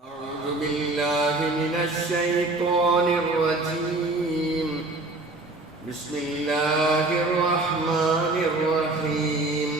أعوذ بالله من الشيطان الرجيم. بسم الله الرحمن الرحيم.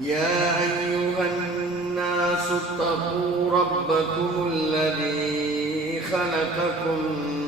يا أيها الناس اتقوا ربكم الذي خلقكم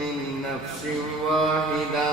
من نفس واحدة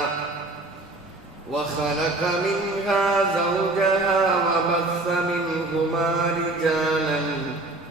وخلق منها زوجها وبث منهما رجالا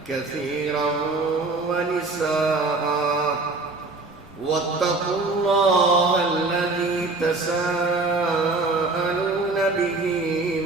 كثيرا ونساء واتقوا الله الذي تساءلون به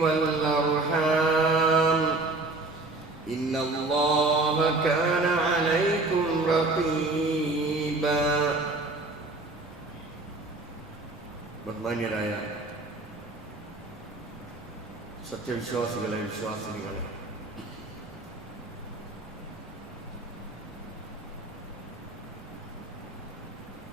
والأرحام إن الله كان عليكم رقيبا. ബഹുമാന്യരായ സത്യവിശ്വാസികളെ, വിശ്വാസിനികളെ,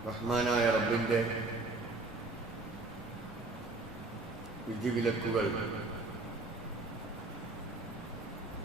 റഹ്മാനായ റബ്ബിൻ്റെ വിധിവിലക്കുകൾ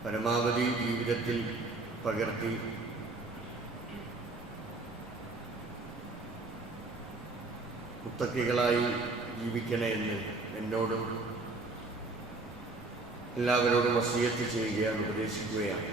പരമാവധി ജീവിതത്തിൽ പകർത്തി മുത്തക്കികളായി ജീവിക്കണേ എന്ന് എന്നോടും എല്ലാവരോടും വസിയത്ത് ചെയ്യുകയാണ്, ഉപദേശിക്കുകയാണ്.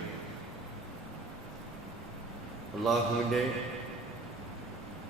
അള്ളാഹുവിൻ്റെ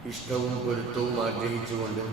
ഇഷ്ടവും പൊരുത്തവും ആഗ്രഹിച്ചുകൊണ്ട്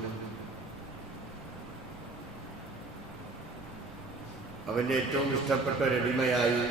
അവൻ്റെ ഏറ്റവും ഇഷ്ടപ്പെട്ട ഒരടിമയായി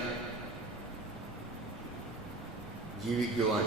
ജീവിക്കുവാൻ,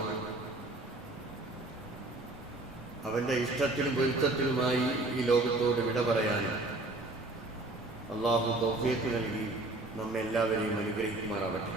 അവൻ്റെ ഇഷ്ടത്തിലും പൊരുത്തത്തിലുമായി ഈ ലോകത്തോട് വിട പറയാൻ അള്ളാഹു തൗഫീഖ് നൽകി നമ്മെ എല്ലാവരെയും അനുഗ്രഹിക്കുമാറാവട്ടെ.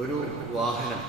ഒരു വാഹനം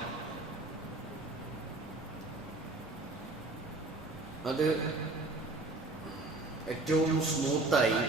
അത് ഏറ്റവും സ്മൂത്തായി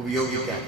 ഉപയോഗിക്കാൻ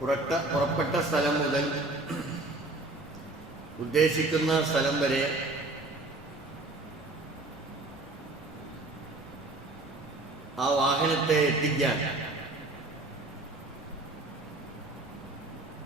പുറപ്പെട്ട സ്ഥലം മുതൽ ഉദ്ദേശിക്കുന്ന സ്ഥലം വരെ ആ വാഹനത്തെ എത്തിക്കാൻ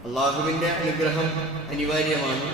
അള്ളാഹുവിൻ്റെ അനുഗ്രഹം അനിവാര്യമാണ്.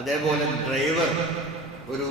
അതേപോലെ ഡ്രൈവർ ഒരു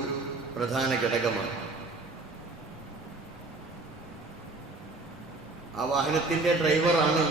പ്രധാന ഘടകമാണ്. ആ വാഹനത്തിൻ്റെ ഡ്രൈവറാണ്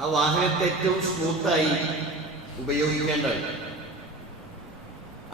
ആ വാഹനത്തെ ഏറ്റവും സ്മൂത്തായി ഉപയോഗിക്കേണ്ടത്.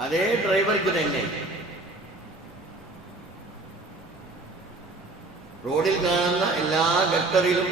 അതേ ഡ്രൈവർക്ക് തന്നെ റോഡിൽ കാണുന്ന എല്ലാ ഗട്ടറിലും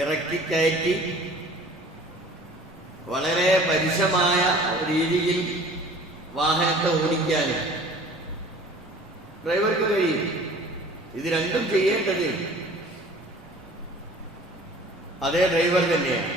ഇറക്കി കയറ്റി വളരെ പരുഷമായ രീതിയിൽ വാഹനത്തെ ഓടിക്കാൻ ഡ്രൈവർക്ക് കഴിയും. ഇത് രണ്ടും ചെയ്യേണ്ടത് അതേ ഡ്രൈവർ തന്നെയാണ്.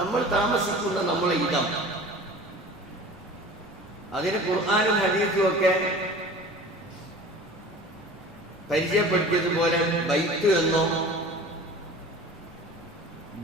നമ്മൾ താമസിക്കുന്ന നമ്മളെ ഇടം, അതിന് ഖുർആനും ഹദീസും ഒക്കെ പരിചയപ്പെടുത്തിയതുപോലെ ബൈത്ത് എന്നോ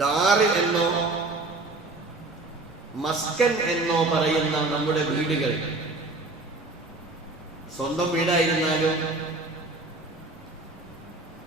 ദാറ് എന്നോ മസ്കൻ എന്നോ പറയുന്ന നമ്മുടെ വീടുകൾ, സ്വന്തം വീടായിരുന്നാലും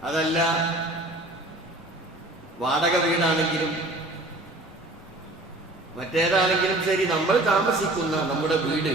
അതല്ല വാടക വീടാണെങ്കിലും മറ്റേതാണെങ്കിലും ശരി, നമ്മൾ താമസിക്കുന്ന നമ്മുടെ വീട്,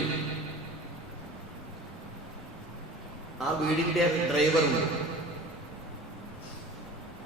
ആ വീടിന്റെ ഡ്രൈവറുണ്ട്.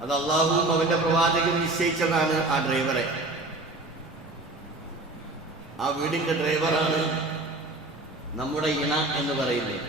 അത് അള്ളാഹുവും അവന്റെ പ്രവാചകൻ നിശ്ചയിച്ചതാണ് ആ ഡ്രൈവറെ. ആ വീടിന്റെ ഡ്രൈവറാണ് നമ്മുടെ ഇണ എന്ന് പറയുന്നത്,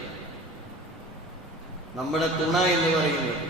നമ്മുടെ തുണ എന്ന് പറയുന്നത്.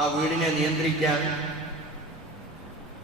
ആ വീടിനെ നിയന്ത്രിക്കാൻ,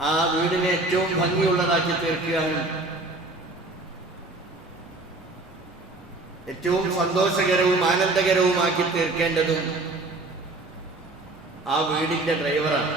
ആ വീടിനെ ഏറ്റവും ഭംഗിയുള്ളതാക്കി തീർക്കാനും ഏറ്റവും സന്തോഷകരവും ആനന്ദകരവുമാക്കി തീർക്കേണ്ടതും ആ വീടിന്റെ ഡ്രൈവറാണ്.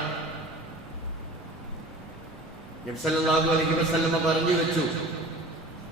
നബി സല്ലല്ലാഹു അലൈഹി വസല്ലമ പറഞ്ഞു വെച്ചു,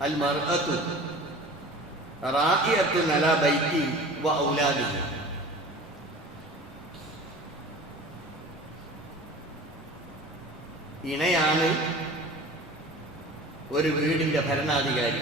അൽ മർഅതു റാഇയത്തുൻ അലാ ബൈത്തി വ ഔലാദിഹി. ഇണയാണ് ഒരു വീടിന്റെ ഭരണാധികാരി.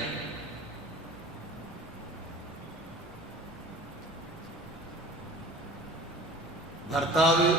ഭർത്താവ്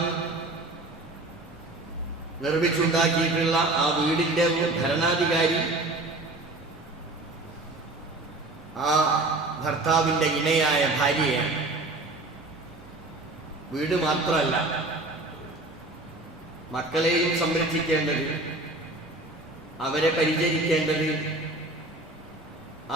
നിർമ്മിച്ചുണ്ടാക്കിയിട്ടുള്ള ആ വീടിന്റെ ഭരണാധികാരി ആ ഭർത്താവിന്റെ ഇണയായ ഭാര്യയാണ്. വീട് മാത്രമല്ല, മക്കളെയും സംരക്ഷിക്കേണ്ടത്, അവരെ പരിചരിക്കേണ്ടത്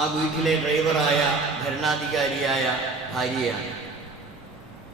ആ വീട്ടിലെ ഡ്രൈവറായ ഭരണാധികാരിയായ ഭാര്യയാണ്.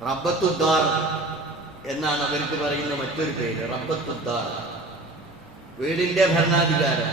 റബ്ബത്തുദ്ദാർ എന്നാണ് അവർക്ക് പറയുന്ന മറ്റൊരു പേര്. റബ്ബത്തുദ്ദാർ, വീടിന്റെ ഭരണാധികാരം,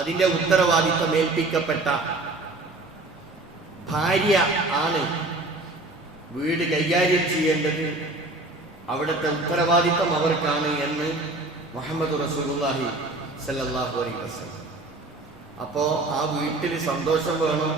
അതിന്റെ ഉത്തരവാദിത്തം ഏൽപ്പിക്കപ്പെട്ട ഭാര്യ ആണ് വീട് കൈകാര്യം ചെയ്യേണ്ടത്. അവിടുത്തെ ഉത്തരവാദിത്തം അവർക്കാണ് എന്ന് മുഹമ്മദ് റസൂലുള്ളാഹി സ്വല്ലല്ലാഹു അലൈഹി വസല്ലം. അപ്പോ ആ വീട്ടിൽ സന്തോഷം വേണം,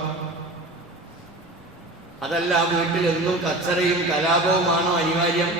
അതല്ല ആ വീട്ടിൽ എന്നും കച്ചറയും കലാപവുമാണോ അനിവാര്യം?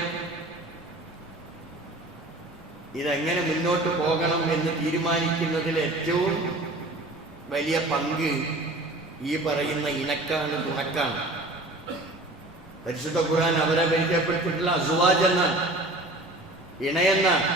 ഇതെങ്ങനെ മുന്നോട്ട് പോകണം എന്ന് തീരുമാനിക്കുന്നതിൽ ഏറ്റവും വലിയ പങ്ക് ഈ പറയുന്ന ഇണക്കാണ്, തുണക്കാണ്. പരിശുദ്ധ ഖുർആൻ അവരെ പരിചയപ്പെടുത്തിയിട്ടുള്ള അസ്വാജ് എന്നാണ്, ഇണയെന്നാണ്.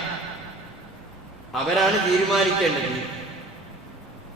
അവരാണ് തീരുമാനിക്കേണ്ടത്.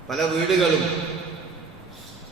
പല വീടുകളും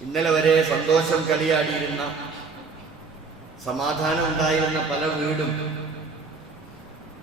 ഇന്നലെ വരെ സന്തോഷം കളിയാടിയിരുന്ന, സമാധാനം ഉണ്ടായിരുന്ന പല വീടും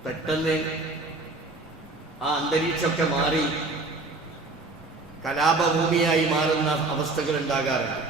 പെട്ടെന്ന് ആ അന്തരീക്ഷമൊക്കെ മാറി കലാപഭൂമിയായി മാറുന്ന അവസ്ഥകൾ ഉണ്ടാകാറുണ്ട്.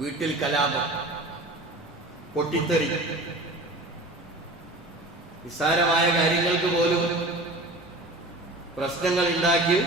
വീട്ടിൽ കലാപം, പൊട്ടിത്തെറി, നിസ്സാരമായ കാര്യങ്ങൾക്ക് പോലും പ്രശ്നങ്ങൾ ഉണ്ടാക്കി,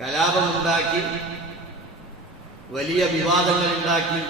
കലാപമുണ്ടാക്കി, വലിയ വിവാദങ്ങൾ ഉണ്ടാക്കി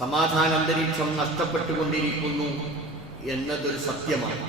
സമാധാന അന്തരീക്ഷം നഷ്ടപ്പെട്ടുകൊണ്ടിരിക്കുന്നു എന്നതൊരു സത്യമാണ്.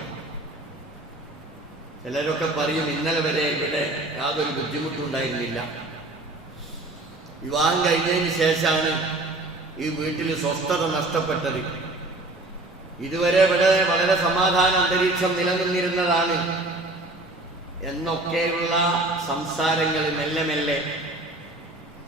ചിലരൊക്കെ പറയും, ഇന്നലെ വരെ ഇവിടെ യാതൊരു ബുദ്ധിമുട്ടുണ്ടായിരുന്നില്ല, വിവാഹം കഴിഞ്ഞതിന് ശേഷമാണ് ഈ വീട്ടിൽ സ്വസ്ഥത നഷ്ടപ്പെട്ടത്, ഇതുവരെ ഇവിടെ വളരെ സമാധാന അന്തരീക്ഷം നിലനിന്നിരുന്നതാണ് എന്നൊക്കെയുള്ള സംസാരങ്ങൾ മെല്ലെ മെല്ലെ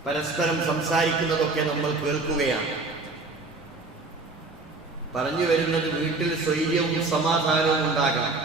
പരസ്പരം സംസാരിക്കുന്നതൊക്കെ നമ്മൾ കേൾക്കുകയാണ്. പറഞ്ഞു വരുന്നത് വീട്ടിൽ സ്വൈര്യവും സമാധാനവും ഉണ്ടാകണം,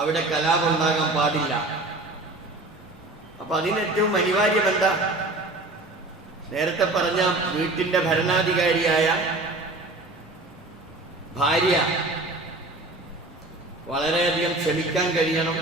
അവിടെ കലാപം ഉണ്ടാകാൻ പാടില്ല. അപ്പൊ അതിനേറ്റവും അനിവാര്യം എന്താ? നേരത്തെ പറഞ്ഞ വീട്ടിന്റെ ഭരണാധികാരിയായ ഭാര്യ വളരെയധികം ക്ഷമിക്കാൻ കഴിയണം,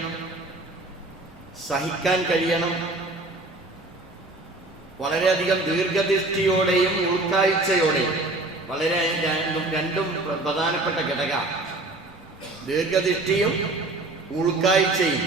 സഹിക്കാൻ കഴിയണം, വളരെയധികം ദീർഘദൃഷ്ടിയോടെയും ഉൾക്കാഴ്ചയോടെയും, വളരെ രണ്ടും പ്രധാനപ്പെട്ട ഘടക, ദീർഘദൃഷ്ടിയും ഉൾക്കാഴ്ചയും,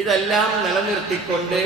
ഇതെല്ലാം നിലനിർത്തിക്കൊണ്ട്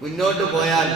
മുന്നോട്ട് പോയാൽ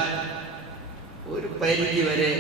ഒരു പരിധി വരെ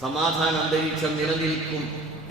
സമാധാന അന്തരീക്ഷം നിലനിൽക്കും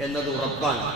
എന്നത് ഉറപ്പാണ്.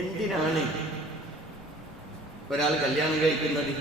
എന്തിനാണ് ഒരാൾ കല്യാണം കഴിക്കുന്നത്?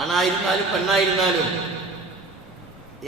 ആണായിരുന്നാലും പെണ്ണായിരുന്നാലും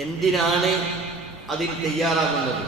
എന്തിനാണ് അതിന് തയ്യാറാകുന്നത്?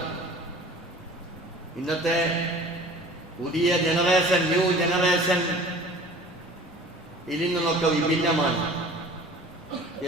ഇന്നത്തെ പുതിയ ജനറേഷൻ, ന്യൂ ജനറേഷൻ ഇതിൽ നിന്നൊക്കെ വിഭിന്നമാണ്.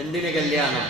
എന്തിന് കല്യാണം,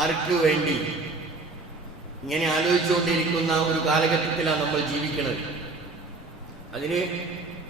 ആർക്ക് വേണ്ടി, ഇങ്ങനെ ആലോചിച്ചുകൊണ്ടിരിക്കുന്ന ഒരു കാലഘട്ടത്തിലാണ് നമ്മൾ ജീവിക്കുന്നത്. അതിന്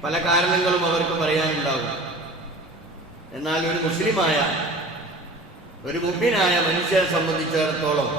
പല കാരണങ്ങളും അവർക്ക് പറയാനുണ്ടാകും. എന്നാൽ ഒരു മുസ്ലിമായ, ഒരു മുഅ്മിനായ മനുഷ്യരെ സംബന്ധിച്ചിടത്തോളം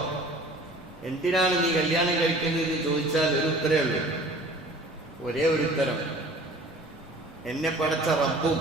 എന്തിനാണ് നീ കല്യാണം കഴിക്കുന്നത് എന്ന് ചോദിച്ചാൽ ഒരു ഉത്തരമേ ഉള്ളൂ, ഒരേ ഒരു ഉത്തരം: എന്നെ പടച്ച റബ്ബും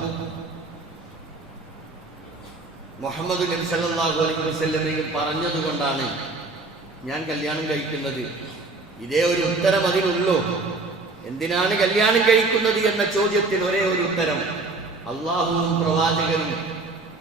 മുഹമ്മദ് നബി സല്ലല്ലാഹു അലൈഹി വസല്ലമയും പറഞ്ഞതുകൊണ്ടാണ് ഞാൻ കല്യാണം കഴിക്കുന്നത്. ഇതേ ഒരു ഉത്തരം അതിനുള്ളൂ. എന്തിനാണ് കല്യാണം കഴിക്കുന്നത് എന്ന ചോദ്യത്തിന് ഒരേ ഒരു ഉത്തരം: അള്ളാഹുവും പ്രവാചകനും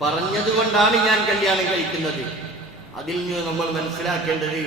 പറഞ്ഞതുകൊണ്ടാണ് ഞാൻ കല്യാണം കഴിക്കുന്നത്. അതിൽ നിന്ന് നമ്മൾ മനസ്സിലാക്കേണ്ടത്,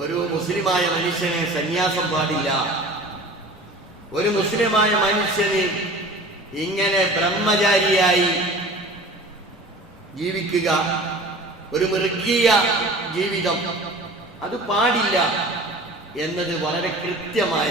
ഒരു മുസ്ലിമായ മനുഷ്യന് സന്യാസം പാടില്ല. ഒരു മുസ്ലിമായ മനുഷ്യന് ഇങ്ങനെ ബ്രഹ്മചാരിയായി ജീവിക്കുക, ഒരു മൃഗീയ ജീവിതം, അത് പാടില്ല എന്നത് വളരെ കൃത്യമായ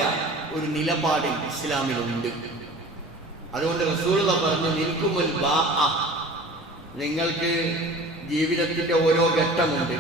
ഒരു നിലപാട് ഇസ്ലാമിലുണ്ട്. അതുകൊണ്ട് റസൂലുള്ളാഹി പറഞ്ഞു, നിൽക്കുമുൽ ബാഅ, നിങ്ങൾക്ക് ജീവിതത്തിൻ്റെ ഓരോ ഘട്ടമുണ്ട്.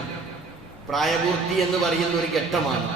പ്രായപൂർത്തി എന്ന് പറയുന്ന ഒരു ഘട്ടമാണ്.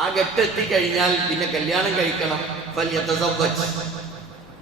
ആ ഘട്ടം എത്തിക്കഴിഞ്ഞാൽ പിന്നെ കല്യാണം കഴിക്കണം. ഫൽയതസവ്വജ്,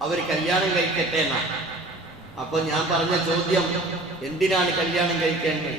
അവർ കല്യാണം കഴിക്കട്ടെ എന്നാണ്. അപ്പൊ ഞാൻ പറഞ്ഞ ചോദ്യം, എന്തിനാണ് കല്യാണം കഴിക്കേണ്ടത്?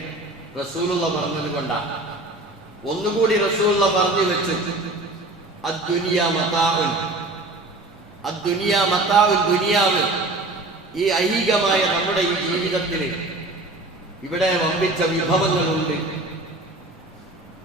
റസൂലുള്ളാഹി പറഞ്ഞത് കൊണ്ടാണ്. ഒന്നുകൂടി റസൂലുള്ളാഹി പറഞ്ഞു വെച്ചു, അദ്ദുനിയ മതാഉൻ, അദ്ദുനിയ മതാഉൻ, ദുനിയാവ്, ഈ ഐഹികമായ നമ്മുടെ ഈ ജീവിതത്തിൽ ഇവിടെ വമ്പിച്ച വിഭവങ്ങളുണ്ട്.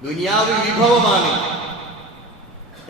ദുനിയാവ് വിഭവമാണ്.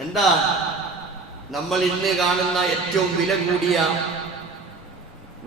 എന്താ നമ്മൾ ഇന്ന് കാണുന്ന ഏറ്റവും വില കൂടിയ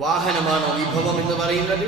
വാഹനമാണോ വിഭവം എന്ന് പറയുന്നത്?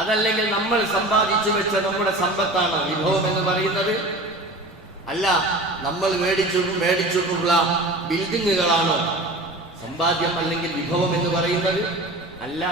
അതല്ലെങ്കിൽ നമ്മൾ സമ്പാദിച്ചു വെച്ച നമ്മുടെ സമ്പത്താണോ വിഭവം എന്ന് പറയുന്നത്? അല്ല, നമ്മൾ മേടിച്ചിട്ടുള്ള ബിൽഡിങ്ങുകളാണോ സമ്പാദ്യം അല്ലെങ്കിൽ വിഭവം എന്ന് പറയുന്നത്? അല്ല.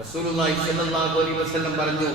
റസൂലുള്ളാഹി സ്വല്ലല്ലാഹു അലൈഹി വസല്ലം പറഞ്ഞു,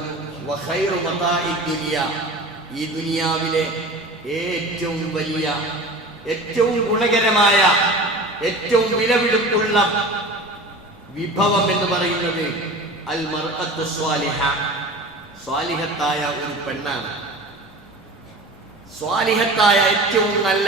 വഖൈറു മതാഇദ് ദുനിയ, ഈ ദുനിയാവിലെ ഏറ്റവും വലിയ, ഏറ്റവും ഗുണകരമായ, ഏറ്റവും വിലപിടിപ്പുള്ള വിഭവം എന്ന് പറയുന്നത് അൽ മർഅത്തു സ്വാലിഹ, സ്വാലിഹത്തായ ഒരു പെണ്ണാണ്. സ്വാലിഹത്തായ ഏറ്റവും നല്ല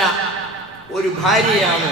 ഒരു ഭാര്യയാണ്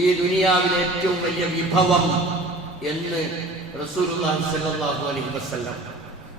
ഈ ദുനിയാവിലെ ഏറ്റവും വലിയ വിഭവം എന്ന് റസൂലുള്ളാഹി സ്വല്ലല്ലാഹു അലൈഹി വസല്ലം.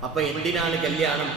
അപ്പൊ എന്തിനാണ് കല്യാണം?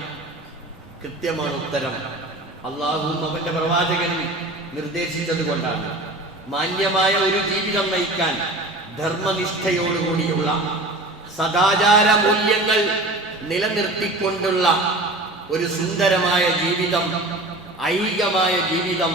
കൃത്യമാണ് ഉത്തരം. അല്ലാഹുവും അവന്റെ പ്രവാചകനും നിർദ്ദേശിച്ചത് കൊണ്ടാണ്. മാന്യമായ ഒരു ജീവിതം നയിക്കാൻ ധർമ്മനിഷ്ഠയോടുകൂടിയുള്ള, സദാചാര മൂല്യങ്ങൾ നിലനിർത്തിക്കൊണ്ടുള്ള ഒരു സുന്ദരമായ ജീവിതം, ഐഹികമായ ജീവിതം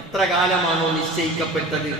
എത്ര കാലമാണോ നിശ്ചയിക്കപ്പെട്ടത്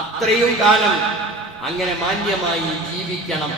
അത്രയും കാലം അങ്ങനെ മാന്യമായി ജീവിക്കണം.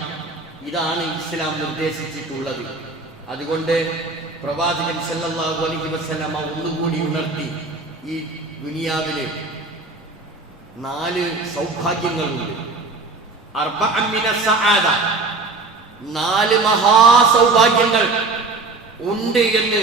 ഇതാണ് ഇസ്ലാം നിർദ്ദേശിച്ചിട്ടുള്ളത്. അതുകൊണ്ട് പ്രവാചകൻ സല്ലല്ലാഹു അലൈഹി വസല്ലമ ഒന്നുകൂടി ഉണർത്തി, ഈ ദുനിയാവില് 4 സൗഭാഗ്യങ്ങളുണ്ട്. 4 മഹാസൗഭാഗ്യങ്ങൾ ഉണ്ട് എന്ന്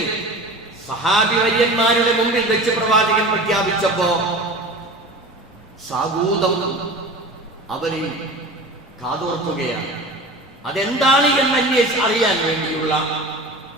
സഹാബി വര്യന്മാരുടെ മുമ്പിൽ വെച്ച് പ്രവാചകൻ പ്രഖ്യാപിച്ചപ്പോ സാഗൂതം അവര് കാതോർക്കുകയാണ്. അതെന്താണ് എന്ന് അറിയാൻ വേണ്ടിയുള്ള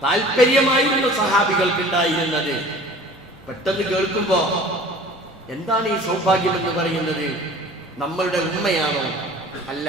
താല്പര്യമായിരുന്നു സഹാബികൾക്കുണ്ടായിരുന്നത്. പെട്ടെന്ന് കേൾക്കുമ്പോ, എന്താണ് ഈ സൗഭാഗ്യം എന്ന് പറയുന്നത്? നമ്മളുടെ ഉമ്മയാണോ? അല്ല.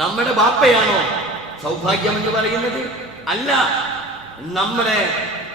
നമ്മുടെ ബാപ്പയാണോ സൗഭാഗ്യം എന്ന് പറയുന്നത്? അല്ല.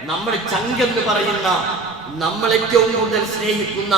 നമ്മുടെ ചങ്കെന്ന് പറയുന്ന, നമ്മളേറ്റവും കൂടുതൽ സ്നേഹിക്കുന്ന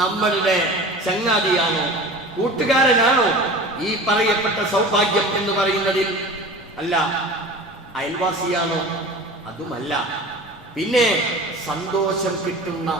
നമ്മളുടെ ചങ്ങാതിയാണോ, കൂട്ടുകാരനാണോ ഈ പറയപ്പെട്ട സൗഭാഗ്യം എന്ന് പറയുന്നതിൽ? അല്ല. അയൽവാസിയാണോ? അതുമല്ല. പിന്നെ സന്തോഷം കിട്ടുന്ന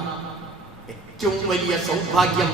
ഏറ്റവും വലിയ സൗഭാഗ്യം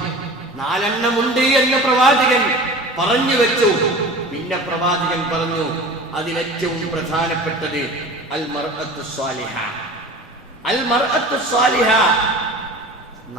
4 എണ്ണമുണ്ട് എന്ന് പ്രവാചകൻ പറഞ്ഞു വെച്ചു. പിന്നെ പ്രവാചകൻ പറഞ്ഞു, അതിലേറ്റവും പ്രധാനപ്പെട്ടത് അൽ മർഅത്തു സ്വാലിഹ. അൽ മർഅത്തു സ്വാലിഹ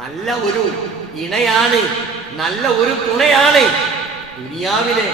നല്ല ഒരു ഇണയാണ്, നല്ല ഒരു തുണയാണ് ദുനിയാവിലെ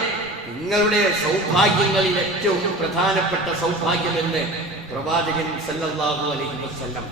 നിങ്ങളുടെ സൗഭാഗ്യങ്ങളിൽ ഏറ്റവും പ്രധാനപ്പെട്ട സൗഭാഗ്യമെന്ന് പ്രവാചകൻ സല്ലല്ലാഹു അലൈഹി വസല്ലം.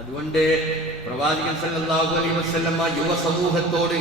അതുകൊണ്ട് പ്രവാചകൻ സല്ലല്ലാഹു അലൈഹി വസല്ലം യുവ സമൂഹത്തോട്,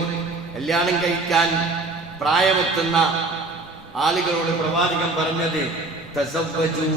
കല്യാണം കഴിക്കാൻ പ്രായമെത്തുന്ന ആളുകളോട് പ്രവാചകൻ പറഞ്ഞത്, തസവ്വജു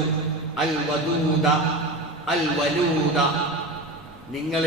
അൽ വദൂദ അൽ വലൂദ, നിങ്ങൾ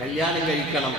കല്യാണം കഴിക്കണം.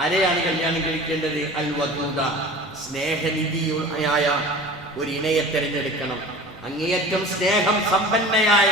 ആരെയാണ് കല്യാണം കഴിക്കേണ്ടത്? അൽ വദൂദ, സ്നേഹനിധിയായ ഒരു ഇണയെ തിരഞ്ഞെടുക്കണം. അങ്ങേയറ്റം സ്നേഹം സമ്പന്നയായ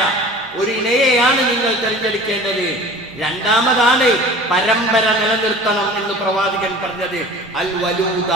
ഒരു ഇണയെയാണ് നിങ്ങൾ തിരഞ്ഞെടുക്കേണ്ടത്. രണ്ടാമതാണ് പരമ്പര നിലനിർത്തണം എന്ന് പ്രവാചകൻ പറഞ്ഞത്. അൽ വലൂദ,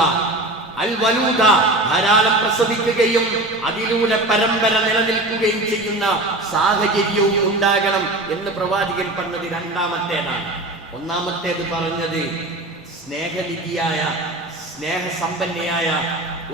അൽ വലൂദ, ധാരാളം പ്രസവിക്കുകയും അതിലൂടെ പരമ്പര നിലനിൽക്കുകയും ചെയ്യുന്ന സാഹചര്യവും ഉണ്ടാകണം എന്ന് പ്രവാചകൻ പറഞ്ഞത് രണ്ടാമത്തേതാണ്. ഒന്നാമത്തേത് പറഞ്ഞത് സ്നേഹനിധിയായ, സ്നേഹസമ്പന്നയായ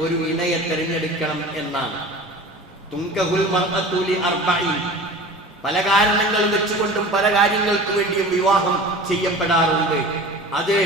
ഒരു ഇണയെ തിരഞ്ഞെടുക്കണം എന്നാണ്. തുങ്കഹുൽ മർഅതു ലി അർബഈൻ, പല കാരണങ്ങൾ വെച്ചുകൊണ്ടും പല കാര്യങ്ങൾക്ക് വേണ്ടിയും വിവാഹം ചെയ്യപ്പെടാറുണ്ട്. അത്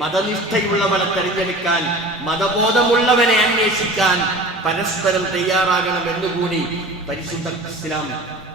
മതനിഷ്ഠയുള്ളവനെ തിരഞ്ഞെടുക്കാൻ, മതബോധമുള്ളവനെ അന്വേഷിക്കാൻ പരസ്പരം തയ്യാറാകണമെന്നുകൂടി പരിശുദ്ധ ഇസ്ലാം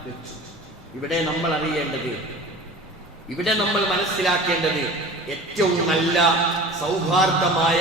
വെച്ചു. ഇവിടെ നമ്മൾ അറിയേണ്ടത്, ഇവിടെ നമ്മൾ മനസ്സിലാക്കേണ്ടത് ഏറ്റവും നല്ല സൗഹാർദ്ദമായ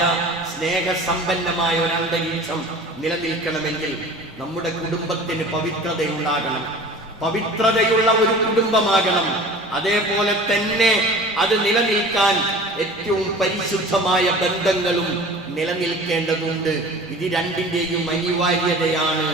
സ്നേഹസമ്പന്നമായ ഒരു അന്തരീക്ഷം നിലനിൽക്കണമെങ്കിൽ നമ്മുടെ കുടുംബത്തിന് പവിത്രതയുണ്ടാകണം. പവിത്രതയുള്ള ഒരു കുടുംബമാകണം. അതേപോലെ തന്നെ അത് നിലനിൽക്കാൻ ഏറ്റവും പരിശുദ്ധമായ ബന്ധങ്ങളും നിലനിൽക്കേണ്ടതുണ്ട്. ഇത് രണ്ടിന്റെയും അനിവാര്യതയാണ്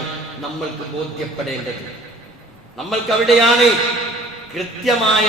നമ്മൾക്ക് ബോധ്യപ്പെടേണ്ടത്. നമ്മൾക്ക് അവിടെയാണ് കൃത്യമായ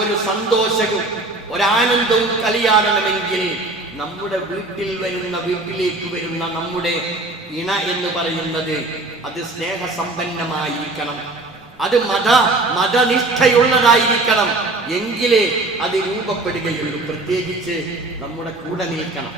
ഒരു സന്തോഷവും ഒരാനന്ദവും കളിയാടണമെങ്കിൽ നമ്മുടെ വീട്ടിലേക്ക് വരുന്ന നമ്മുടെ ഇണ എന്ന് പറയുന്നത് അത് സ്നേഹസമ്പന്നമായിരിക്കണം. അത് മതനിഷ്ഠയുള്ളതായിരിക്കണം. എങ്കിലേ അത് രൂപപ്പെടുകയുള്ളൂ. പ്രത്യേകിച്ച് നമ്മുടെ കൂടെ നിൽക്കണം,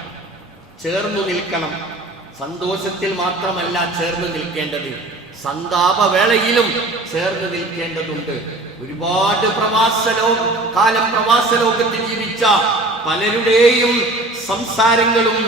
ചേർന്നു നിൽക്കണം. സന്തോഷത്തിൽ മാത്രമല്ല ചേർന്ന് നിൽക്കേണ്ടത്, സന്താപവേളയിലും ചേർന്ന് നിൽക്കേണ്ടതുണ്ട്. ഒരുപാട് പ്രവാസലോകത്ത് ജീവിച്ച പലരുടെയും സംസാരങ്ങളും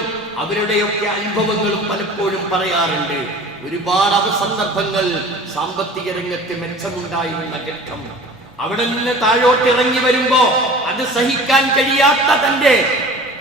അവരുടെയൊക്കെ അനുഭവങ്ങളും പലപ്പോഴും പറയാറുണ്ട്. ഒരുപാട് സന്ദർഭങ്ങൾ സാമ്പത്തിക രംഗത്ത് മെച്ചമുണ്ടായിരുന്ന ഘട്ടം, അവിടെ നിന്ന് താഴോട്ട് ഇറങ്ങി വരുമ്പോ അത് സഹിക്കാൻ കഴിയാത്ത തന്റെ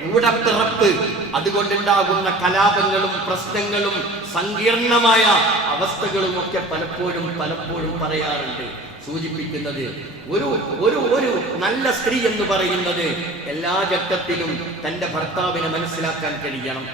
കൂടപ്പിറപ്പ്, അതുകൊണ്ടുണ്ടാകുന്ന കലാപങ്ങളും പ്രശ്നങ്ങളും സങ്കീർണമായ അവസ്ഥകളും ഒക്കെ പലപ്പോഴും പറയാറുണ്ട്. സൂചിപ്പിക്കുന്നത് ഒരു നല്ല സ്ത്രീ എന്ന് പറയുന്നത് എല്ലാ ഘട്ടത്തിലും തന്റെ ഭർത്താവിനെ മനസ്സിലാക്കാൻ കഴിയണം.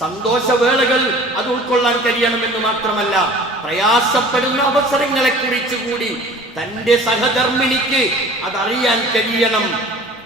സന്തോഷവേളകൾ അത് ഉൾക്കൊള്ളാൻ കഴിയണമെന്ന് മാത്രമല്ല, പ്രയാസപ്പെടുന്ന അവസരങ്ങളെ കുറിച്ച് കൂടി തന്റെ സഹധർമ്മിണിക്ക് അതറിയാൻ കഴിയണം.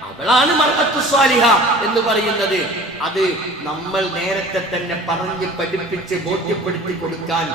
അവളാണ് മർഅത്തു സ്വാലിഹ എന്ന് പറയുന്നത്. അത് നമ്മൾ നേരത്തെ തന്നെ പറഞ്ഞ് പഠിപ്പിച്ച് ബോധ്യപ്പെടുത്തി കൊടുക്കാൻ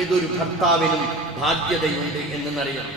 ഏതൊരു ഭർത്താവിനും ബാധ്യതയുണ്ട് എന്നറിയണം.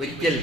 ഒരിക്കൽ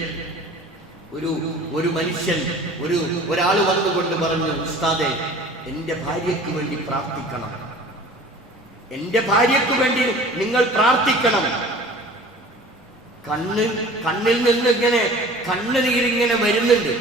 ഒരു മനുഷ്യൻ ഒരാൾ വന്നുകൊണ്ട് പറഞ്ഞു, ഉസ്താദേ, എന്റെ ഭാര്യയ്ക്ക് വേണ്ടി പ്രാർത്ഥിക്കണം, എന്റെ ഭാര്യയ്ക്ക് വേണ്ടി നിങ്ങൾ പ്രാർത്ഥിക്കണം. കണ്ണിൽ നിന്ന് ഇങ്ങനെ കണ്ണുനീരിങ്ങനെ വരുന്നുണ്ട്.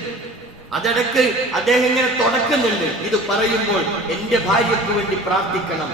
അതിടക്ക് അദ്ദേഹം ഇങ്ങനെ തുടക്കുന്നുണ്ട്. ഇത് പറയുമ്പോൾ എന്റെ ഭാര്യയ്ക്ക് വേണ്ടി പ്രാർത്ഥിക്കണം.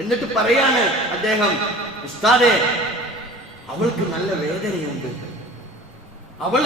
എന്നിട്ട് പറയാണ് അദ്ദേഹം, ഉസ്താദേ, അവൾക്ക് നല്ല വേദനയുണ്ട്. അവൾ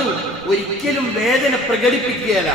ഒരിക്കലും വേദന പ്രകടിപ്പിക്കുകയല്ല.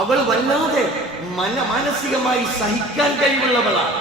അവൾ വല്ലാതെ മാനസികമായി സഹിക്കാൻ കഴിവുള്ളവളാണ്.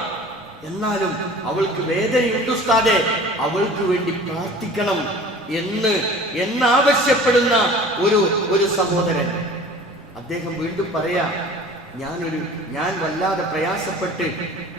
എന്നാലും അവൾക്ക് വേദനയുണ്ട് ഉസ്താദേ, അവൾക്ക് വേണ്ടി പ്രാർത്ഥിക്കണം എന്നാവശ്യപ്പെടുന്ന ഒരു സഹോദരൻ. അദ്ദേഹം വീണ്ടും പറയാ, ഞാൻ വല്ലാതെ പ്രയാസപ്പെട്ട്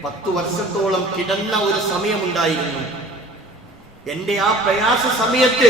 10 വർഷത്തോളം കിടന്ന ഒരു സമയമുണ്ടായിരുന്നു. എന്റെ ആ പ്രയാസ സമയത്ത്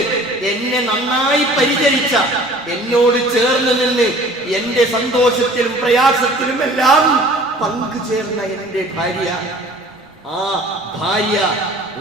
എന്നെ നന്നായി പരിചരിച്ച, എന്നോട് ചേർന്ന് നിന്ന് എന്റെ സന്തോഷത്തിലും പ്രയാസത്തിലും എല്ലാം പങ്കുചേർന്ന എന്റെ ഭാര്യ, ആ ഭാര്യ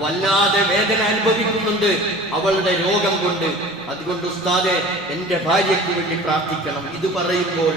വല്ലാതെ വേദന അനുഭവിക്കുന്നുണ്ട് അവളുടെ രോഗം കൊണ്ട്. അതുകൊണ്ട് ഉസ്താദേ, എന്റെ ഭാര്യയ്ക്ക് വേണ്ടി പ്രാർത്ഥിക്കണം. ഇത് പറയുമ്പോൾ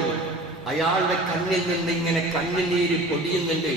അയാളുടെ കണ്ണിൽ നിന്ന് ഇങ്ങനെ കണ്ണുനീര് പൊടിയുന്നുണ്ട്.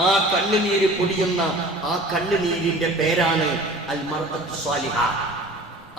ആ കണ്ണുനീര് പൊടിയുന്ന ആ കണ്ണുനീരിന്റെ പേരാണ് അൽ മർഅത്തു സ്വാലിഹ.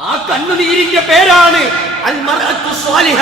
ആ കണ്ണുനീരിന്റെ പേരാണ് അൽ മർഅത്തു സ്വാലിഹ.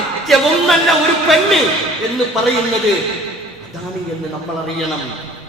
ഏറ്റവും നല്ല ഒരു പെണ്ണ് എന്ന് പറയുന്നത് അതാണ് എന്ന് നമ്മൾ അറിയണം.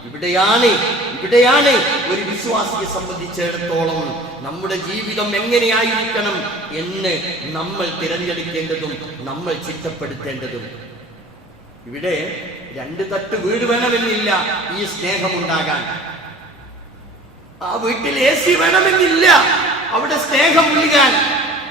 ഇവിടെയാണ് ഒരു വിശ്വാസിയെ സംബന്ധിച്ചിടത്തോളം നമ്മുടെ ജീവിതം എങ്ങനെയായിരിക്കണം എന്ന് നമ്മൾ തിരഞ്ഞെടുക്കേണ്ടതും നമ്മൾ ചിട്ടപ്പെടുത്തേണ്ടതും. ഇവിടെ 2 തട്ട് വീട് വേണമെന്നില്ല ഈ സ്നേഹമുണ്ടാകാൻ. ആ വീട്ടിൽ AC വേണമെന്നില്ല അവിടെ സ്നേഹം ഒഴുകാൻ,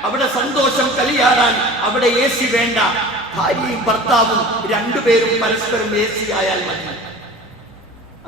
അവിടെ സന്തോഷം കളിയാടാൻ. അവിടെ AC വേണ്ട. ഭാര്യയും ഭർത്താവും 2 പേരും പരസ്പരം AC ആയാൽ മതി.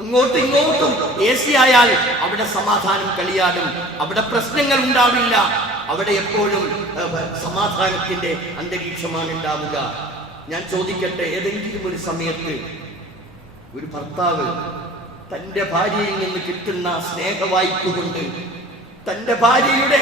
അങ്ങോട്ടും ഇങ്ങോട്ടും AC ആയാൽ അവിടെ സമാധാനം കളിയാടും, അവിടെ പ്രശ്നങ്ങൾ ഉണ്ടാവില്ല. അവിടെ എപ്പോഴും സമാധാനത്തിന്റെ അന്തരീക്ഷമാണ് ഉണ്ടാവുക. ഞാൻ ചോദിക്കട്ടെ, ഏതെങ്കിലും ഒരു സമയത്ത് ഒരു ഭർത്താവ് തന്റെ ഭാര്യയിൽ നിന്ന് കിട്ടുന്ന സ്നേഹവായ്പ കൊണ്ട് തന്റെ ഭാര്യയുടെ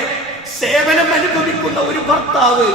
സേവനം അനുഭവിക്കുന്ന ഒരു ഭർത്താവ്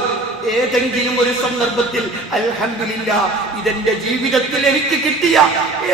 ഏതെങ്കിലും ഒരു സന്ദർഭത്തിൽ അൽഹംദുലില്ലാ, ഇതെന്റെ ജീവിതത്തിൽ എനിക്ക് കിട്ടിയ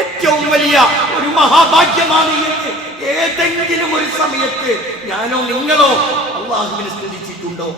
ഏറ്റവും വലിയ ഒരു മഹാഭാഗ്യമാണ് എന്ന് ഏതെങ്കിലും ഒരു സമയത്ത് ഞാനോ നിങ്ങളോ അള്ളാഹുവിനെ സ്തുതിച്ചിട്ടുണ്ടോ?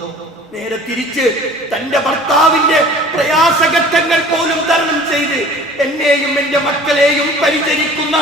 നേരെ തിരിച്ച് തന്റെ ഭർത്താവിന്റെ പ്രയാസഘട്ടങ്ങൾ പോലും തരണം ചെയ്ത് എന്നെയും എന്റെ മക്കളെയും പരിചരിക്കുന്ന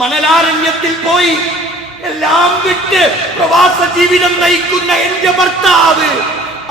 മണലാരണ്യത്തിൽ പോയി എല്ലാം വിട്ട് പ്രവാസ ജീവിതം നയിക്കുന്ന എന്റെ ഭർത്താവ്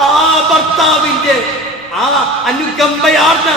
ആ ഭർത്താവിന്റെ ആ അനുകമ്പയാർന്ന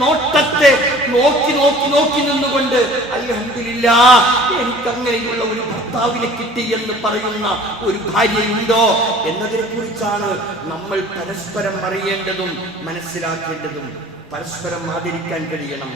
നോട്ടത്തെ നോക്കി നോക്കി നോക്കി നിന്നുകൊണ്ട് അൽഹംദുലില്ലാഹ് എനിക്കങ്ങനെയുള്ള ഒരു ഭർത്താവിനെ കിട്ടി എന്ന് പറയുന്ന ഒരു ഭാര്യയുണ്ടോ എന്നതിനെ കുറിച്ചാണ് നമ്മൾ പരസ്പരം അറിയേണ്ടതും മനസ്സിലാക്കേണ്ടതും. പരസ്പരം ആദരിക്കാൻ കഴിയണം,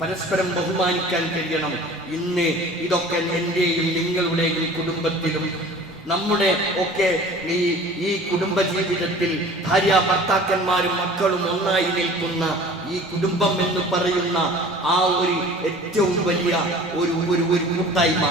പരസ്പരം ബഹുമാനിക്കാൻ കഴിയണം. ഇന്ന് ഇതൊക്കെ എന്റെയും നിങ്ങളുടെയും കുടുംബത്തിലും നമ്മുടെ ഒക്കെ ഈ കുടുംബ ജീവിതത്തിൽ ഭാര്യ ഭർത്താക്കന്മാരും മക്കളും ഒന്നായി നിൽക്കുന്ന ഈ കുടുംബം എന്ന് പറയുന്ന ആ ഒരു ഏറ്റവും വലിയ ഒരു കൂട്ടായ്മ,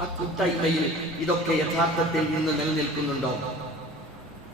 ആ കൂട്ടായ്മയിൽ ഇതൊക്കെ യഥാർത്ഥത്തിൽ ഇന്ന് നിലനിൽക്കുന്നുണ്ടോ?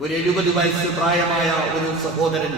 ഒരു 70 വയസ്സ് പ്രായമായ ഒരു സഹോദരൻ,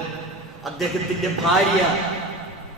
അദ്ദേഹത്തിന്റെ ഭാര്യ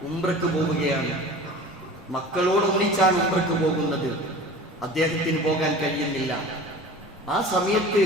ഉംറക്ക് പോവുകയാണ്. മക്കളോട് ഒന്നിച്ചാണ് ഉംറക്ക് പോകുന്നത്. അദ്ദേഹത്തിന് പോകാൻ കഴിയുന്നില്ല. ആ സമയത്ത്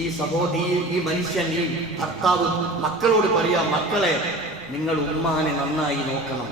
ഈ മനുഷ്യൻ, ഈ ഭർത്താവ് മക്കളോട് പറയാ, മക്കളെ നിങ്ങൾ ഉമ്മാനെ നന്നായി നോക്കണം.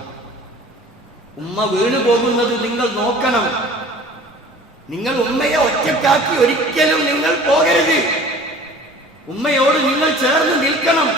ഉമ്മ വീണു പോകുന്നത് നിങ്ങൾ നോക്കണം. നിങ്ങൾ ഉമ്മയെ ഒറ്റക്കാക്കി ഒരിക്കലും നിങ്ങൾ പോകരുത്. ഉമ്മയോട് നിങ്ങൾ ചേർന്ന് നിൽക്കണം.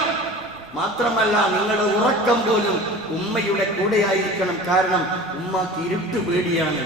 മാത്രമല്ല നിങ്ങളുടെ ഉറക്കം പോലും ഉമ്മയുടെ കൂടെയായിരിക്കണം. കാരണം ഉമ്മക്ക് ഇരുട്ട് പേടിയാണ്.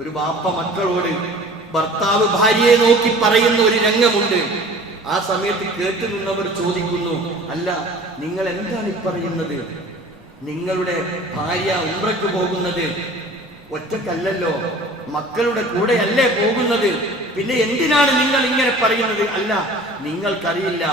ഒരു ബാപ്പ മക്കളോട്, ഭർത്താവ് ഭാര്യയെ നോക്കി പറയുന്ന ഒരു രംഗമുണ്ട്. ആ സമയത്ത് കേട്ടു നിന്നവർ ചോദിക്കുന്നു, അല്ല നിങ്ങൾ എന്താണ് ഈ പറയുന്നത്? നിങ്ങളുടെ ഭാര്യ ഉംറയ്ക്ക് പോകുന്നത് ഒറ്റക്കല്ലല്ലോ, മക്കളുടെ കൂടെയല്ലേ പോകുന്നത്, പിന്നെ എന്തിനാണ് നിങ്ങൾ ഇങ്ങനെ പറയുന്നത്? അല്ല, നിങ്ങൾക്കറിയില്ല,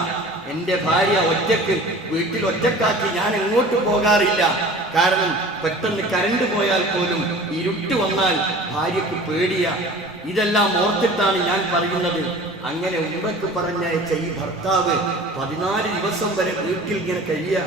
എന്റെ ഭാര്യ ഒറ്റക്ക് വീട്ടിൽ ഒറ്റക്കാക്കി ഞാൻ എങ്ങോട്ട് പോകാറില്ല. കാരണം പെട്ടെന്ന് കരണ്ട് പോയാൽ പോലും ഇരുട്ട് വന്നാൽ ഭാര്യക്ക് പേടിയാ. ഇതെല്ലാം ഓർത്തിട്ടാണ് ഞാൻ പറയുന്നത്. അങ്ങനെ ഉംറയ്ക്ക് പറഞ്ഞയച്ച ഈ ഭർത്താവ് 14 ദിവസം വരെ വീട്ടിൽ ഇങ്ങനെ കഴിയുക.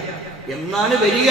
എന്നാണ് വരിക?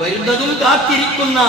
വരുന്നതും കാത്തിരിക്കുന്ന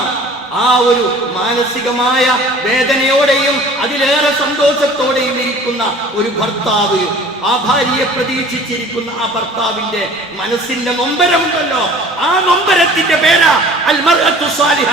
ആ ഒരു മാനസികമായ വേദനയോടെയും അതിലേറെ സന്തോഷത്തോടെയും ഇരിക്കുന്ന ഒരു ഭർത്താവ്, ആ ഭാര്യയെ പ്രതീക്ഷിച്ചിരിക്കുന്ന ആ ഭർത്താവിന്റെ മനസ്സിന്റെ നൊമ്പരമുണ്ടല്ലോ, ആ നൊമ്പരത്തിന്റെ പേരാ അൽ മർഅത്തു സാലിഹ.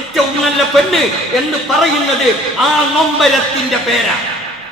ഏറ്റവും നല്ല പെണ്ണ് എന്ന് പറയുന്നത് ആ നൊമ്പരത്തിന്റെ പേരാ.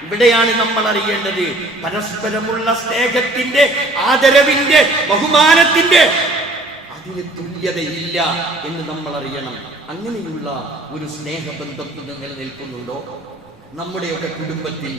ഇവിടെയാണ് നമ്മൾ അറിയേണ്ടത്, പരസ്പരമുള്ള സ്നേഹത്തിന്റെ, ആദരവിന്റെ, ബഹുമാനത്തിന്റെ അതിന് തുല്യതയില്ല എന്ന് നമ്മൾ അറിയണം. അങ്ങനെയുള്ള ഒരു സ്നേഹബന്ധം ഇന്ന് നിലനിൽക്കുന്നുണ്ടോ? നമ്മുടെയൊക്കെ കുടുംബത്തിൽ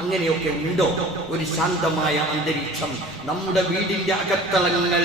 അങ്ങനെയൊക്കെ ഉണ്ടോ? ഒരു ശാന്തമായ അന്തരീക്ഷം, നമ്മുടെ വീടിന്റെ അകത്തളങ്ങൾ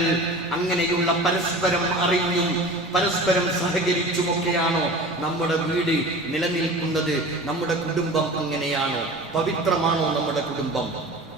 അങ്ങനെയുള്ള പരസ്പരം അറിഞ്ഞും പരസ്പരം സഹകരിച്ചുമൊക്കെയാണോ നമ്മുടെ വീട് നിലനിൽക്കുന്നത്? നമ്മുടെ കുടുംബം അങ്ങനെയാണോ? പവിത്രമാണോ നമ്മുടെ കുടുംബം?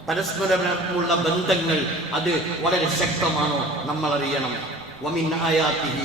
പരസ്പരമുള്ള ബന്ധങ്ങൾ അത് വളരെ ശക്തമാണോ? നമ്മൾ അറിയണം. ومن آياته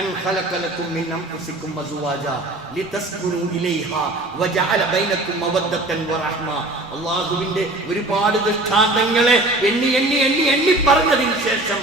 أن خلق لكم من أنفسكم أزواجا لتسكنوا إليها وجعل بينكم مودة ورحمة. അല്ലാഹുവിന്റെ ഒരുപാട് ദൃഷ്ടാന്തങ്ങളെ എണ്ണി എണ്ണി എണ്ണി എണ്ണി പറഞ്ഞതിന് ശേഷം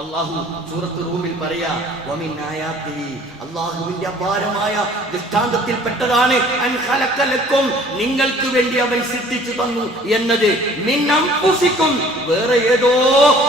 അല്ലാഹു സൂറത്ത് റൂമിൽ പറയാ, വമിൻ ആയാതിഹി, അല്ലാഹുവിന്റെ അപാരമായ ദൃഷ്ടാന്തത്തിൽ പെട്ടതാണ് അൻ ഖലഖ ലക്കും, നിങ്ങൾക്ക് വേണ്ടി അവൻ സൃഷ്ടിച്ചു തന്നു എന്നത്. മിൻ അൻഫുസിക്കും, വേറെ ഏതോ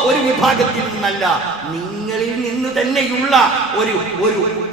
ഒരു വിഭാഗത്തിൽ നിന്നല്ല, നിങ്ങളിൽ നിന്ന് തന്നെയുള്ള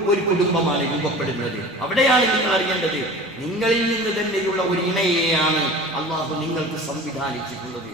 ഒരു കുടുംബമാണ് രൂപപ്പെടുന്നത്. അവിടെയാണ് നിങ്ങൾ അറിയേണ്ടത്, നിങ്ങളിൽ നിന്ന് തന്നെയുള്ള ഒരു ഇണയെയാണ് അല്ലാഹു നിങ്ങൾക്ക് സംവിധാനിച്ചിട്ടുള്ളത്.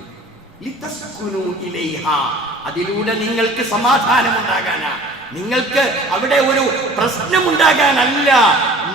അതിലൂടെ നിങ്ങൾക്ക് സമാധാനമുണ്ടാകാനാ, നിങ്ങൾക്ക് അവിടെ ഒരു പ്രശ്നമുണ്ടാകാനല്ല.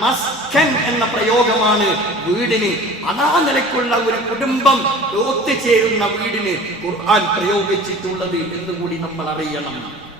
മസ്കൻ എന്ന പ്രയോഗമാണ് വീടിന്, അതാ നിലക്കുള്ള ഒരു കുടുംബം ഒത്തുചേരുന്ന വീടിന് ഖുർആൻ പ്രയോഗിച്ചിട്ടുള്ളത് എന്നുകൂടി നമ്മൾ അറിയണം.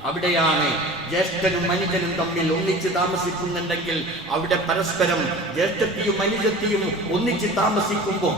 അവിടെയാണ് ജ്യേഷ്ഠനും അനുജനും തമ്മിൽ ഒന്നിച്ച് താമസിക്കുന്നുണ്ടെങ്കിൽ അവിടെ പരസ്പരം ജ്യേഷ്ഠത്തെയും അനുജത്തെയും ഒന്നിച്ച് താമസിക്കുമ്പോൾ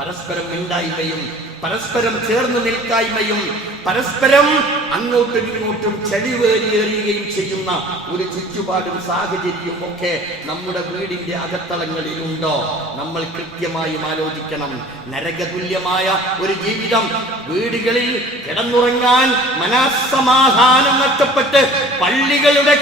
പരസ്പരം മിണ്ടായ്മയും പരസ്പരം ചേർന്ന് നിൽക്കായ്മയും പരസ്പരം അങ്ങോട്ടും ഇങ്ങോട്ടും ചെളിവേറിയേറുകയും ചെയ്യുന്ന ഒരു ചുറ്റുപാടും സാഹചര്യവും ഒക്കെ നമ്മുടെ വീടിന്റെ അകത്തളങ്ങളിൽ ഉണ്ടോ? നമ്മൾ കൃത്യമായും ആലോചിക്കണം. നരകതുല്യമായ ഒരു ജീവിതം വീടുകളിൽ കിടന്നുറങ്ങാൻ മനസ്സമാധാനം നഷ്ടപ്പെട്ട് പള്ളികളുടെ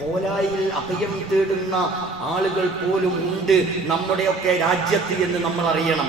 കോലായിൽ അഭയം തേടുന്ന ആളുകൾ പോലും ഉണ്ട് നമ്മുടെയൊക്കെ രാജ്യത്ത് എന്ന് നമ്മൾ അറിയണം.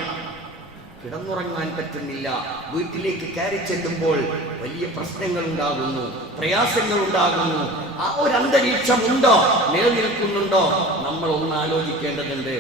കിടന്നുറങ്ങാൻ പറ്റുന്നില്ല, വീട്ടിലേക്ക് കയറി ചെല്ലുമ്പോൾ വലിയ പ്രശ്നങ്ങൾ ഉണ്ടാകുന്നു, പ്രയാസങ്ങൾ ഉണ്ടാകുന്നു. ആ ഒരു അന്തരീക്ഷം ഉണ്ടോ, നിലനിൽക്കുന്നുണ്ടോ? നമ്മൾ ഒന്ന് ആലോചിക്കേണ്ടതുണ്ട്.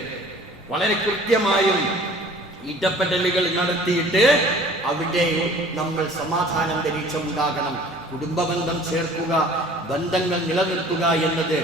വളരെ കൃത്യമായും ഇടപെടലുകൾ നടത്തിയിട്ട് അവിടെ നമ്മൾ സമാധാന അന്തരീക്ഷം ഉണ്ടാകണം. കുടുംബബന്ധം ചേർക്കുക, ബന്ധങ്ങൾ നിലനിർത്തുക എന്നത്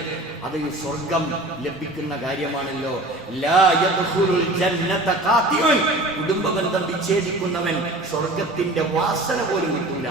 അത് സ്വർഗം ലഭിക്കുന്ന കാര്യമാണല്ലോ. ലാ യദ്ഖുലുൽ ജന്നത ഖാതിഉൻ, കുടുംബബന്ധം വിച്ഛേദിക്കുന്നവൻ സ്വർഗത്തിന്റെ വാസന പോലും കിട്ടൂല.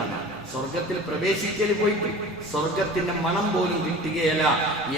സ്വർഗത്തിൽ പ്രവേശിക്കൽ പോയിട്ട് സ്വർഗത്തിന്റെ മണം പോലും കിട്ടുകയില്ല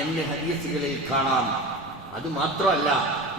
എന്ന് ഹദീസുകളിൽ കാണാം. അതുമാത്രമല്ല,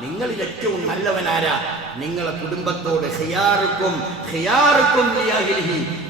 നിങ്ങളിൽ ഏറ്റവും നല്ലവനാരാ? നിങ്ങളെ കുടുംബത്തോട്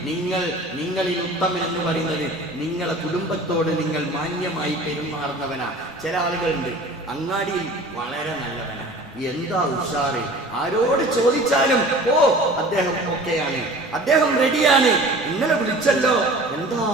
നിങ്ങളിൽ ഉത്തമൻ എന്ന് പറയുന്നത് നിങ്ങളെ കുടുംബത്തോട് നിങ്ങൾ മാന്യമായി പെരുമാറുന്നവനാ. ചില ആളുകളുണ്ട് അങ്ങാടിയിൽ വളരെ നല്ലവനാ, എന്താ ഉഷാറ്, ആരോട് ചോദിച്ചാലും ഓ അദ്ദേഹം ഓക്കെയാണ്, അദ്ദേഹം റെഡിയാണ്, ഇന്നലെ വിളിച്ചല്ലോ എന്താ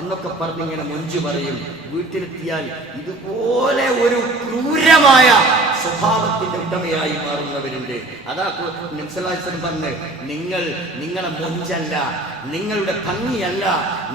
എന്നൊക്കെ പറഞ്ഞിങ്ങനെ മൊഞ്ചു പറയും. വീട്ടിലെത്തിയാൽ ഇതുപോലെ ഒരു ക്രൂരമായ സ്വഭാവത്തിന്റെ ഉടമയായി മാറുന്നവരുണ്ട്. അതാ നബി സല്ലല്ലാഹു അലൈഹി വസല്ലം പറഞ്ഞ്, നിങ്ങളെ മൊഞ്ചല്ല, നിങ്ങളുടെ ഭംഗിയല്ല,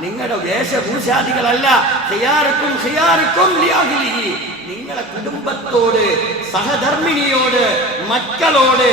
നിങ്ങളുടെ വേഷഭൂഷാദികളല്ല, ഖിയാറുക്കും ലിഅഹ്ലിഹി, നിങ്ങളെ കുടുംബത്തോട്, സഹധർമ്മിണിയോട്, മക്കളോട്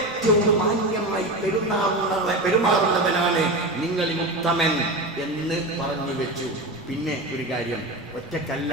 ഏറ്റവും മാന്യമായി പെരുമാറുന്നവനാണ് നിങ്ങളിൽ ഉത്തമൻ എന്ന് പറഞ്ഞു വെച്ചു. പിന്നെ ഒരു കാര്യം, ഒറ്റക്കല്ല,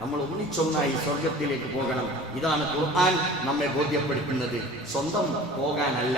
നമ്മൾ ഒന്നിച്ചൊന്നായി സ്വർഗത്തിലേക്ക് പോകണം. ഇതാണ് ഖുർആൻ നമ്മെ ബോധ്യപ്പെടുത്തുന്നത്. സ്വന്തം പോകാനല്ല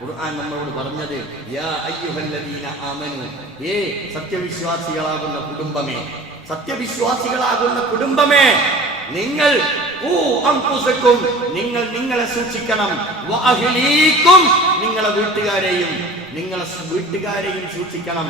ഖുർആൻ നമ്മളോട് പറഞ്ഞത്. യാ അയ്യുഹല്ലദീന ആമനു, സത്യവിശ്വാസികളാകുന്ന കുടുംബമേ, സത്യവിശ്വാസികളാകുന്ന കുടുംബമേ, നിങ്ങൾ നിങ്ങളെ സൂക്ഷിക്കണം, വഅഹ്ലീകും, നിങ്ങളെ വീട്ടുകാരെയും സൂക്ഷിക്കണം,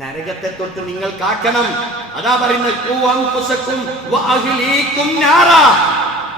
നരകത്തെ തൊട്ട് നിങ്ങൾ കാക്കണം. അതാ പറയുന്നത്,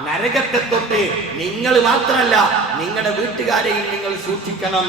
നരകത്തെ തൊട്ട് നിങ്ങൾ മാത്രമല്ല നിങ്ങളുടെ വീട്ടുകാരെയും നിങ്ങൾ സൂക്ഷിക്കണം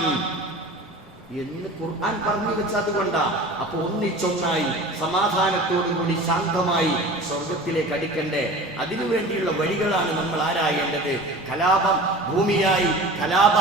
എന്ന് ഖുർആൻ പറഞ്ഞു വെച്ചത് കൊണ്ടാ. അപ്പൊ ഒന്നിച്ചൊന്നായി സമാധാനത്തോടുകൂടി ശാന്തമായി സ്വർഗത്തിലേക്ക് അടുക്കണ്ടേ? അതിനുവേണ്ടിയുള്ള വഴികളാണ് നമ്മൾ ആരായേണ്ടത്. കലാപം ഭൂമിയായി, കലാപ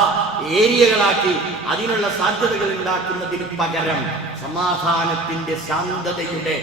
ഏരിയകളാക്കി അതിനുള്ള സാധ്യതകൾ ഉണ്ടാക്കുന്നതിന് പകരം സമാധാനത്തിന്റെ, ശാന്തതയുടെ,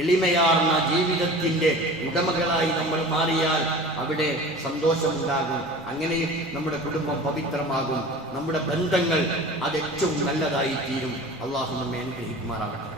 എളിമയാർന്ന ജീവിതത്തിന്റെ ഉടമകളായി നമ്മൾ മാറിയാൽ അവിടെ സന്തോഷമുണ്ടാകും. അങ്ങനെ നമ്മുടെ കുടുംബം പവിത്രമാകും, നമ്മുടെ ബന്ധങ്ങൾ അത് ഏറ്റവും നല്ലതായി തീരും. അള്ളാഹു നമ്മെ അനുഗ്രഹിക്കുമാറാകട്ടെ.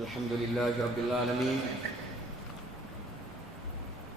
അൽഹംദുലില്ലാഹി റബ്ബിൽ ആലമീൻ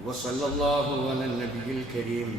വസല്ലല്ലാഹു അലൻ നബിയിൽ കരീം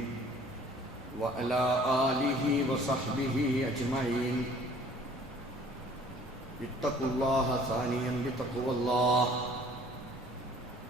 وعلى آله وصحبه أجمعين اتقوا الله ثانيا بتقوى الله.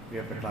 പ്രിയപ്പെട്ട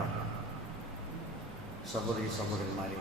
സഹോദരന്മാരെ,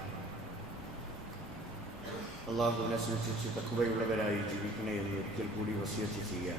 അള്ളാഹുവിനെ സൂക്ഷിച്ച് തഖ്വയുള്ളവരായി ജീവിക്കണേ എന്ന് ഒരിക്കൽ കൂടി വസിയത്ത് ചെയ്യുക.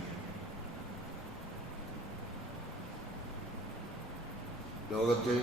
ലോകത്ത്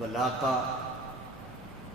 വല്ലാത്ത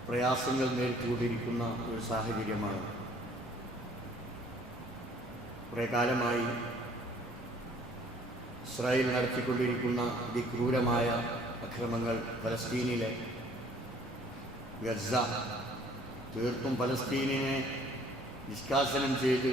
പ്രയാസങ്ങൾ നേരിട്ടുകൊണ്ടിരിക്കുന്ന ഒരു സാഹചര്യമാണ്. കുറേ കാലമായി ഇസ്രായേൽ നടത്തിക്കൊണ്ടിരിക്കുന്ന അതിക്രൂരമായ അക്രമങ്ങൾ, ഫലസ്തീനിലെ ഗസ, തീർത്തും ഫലസ്തീനിനെ നിഷ്കാസനം ചെയ്ത്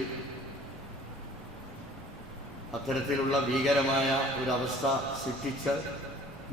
അത്തരത്തിലുള്ള ഭീകരമായ ഒരവസ്ഥ സൃഷ്ടിച്ച്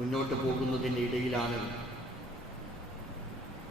മുന്നോട്ട് പോകുന്നതിൻ്റെ ഇടയിലാണ്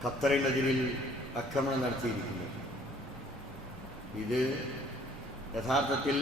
ഖത്തറിനെതിരിൽ ആക്രമണം നടത്തിയിരിക്കുന്നത്. ഇത് യഥാർത്ഥത്തിൽ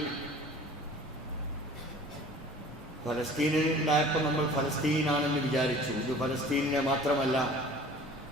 ഫലസ്തീനിലുണ്ടായപ്പോൾ നമ്മൾ ഫലസ്തീനാണെന്ന് വിചാരിച്ചു. ഇത് ഫലസ്തീനിനെ മാത്രമല്ല,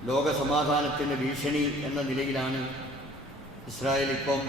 ലോക സമാധാനത്തിൻ്റെ ഭീഷണി എന്ന നിലയിലാണ് ഇസ്രായേൽ ഇപ്പം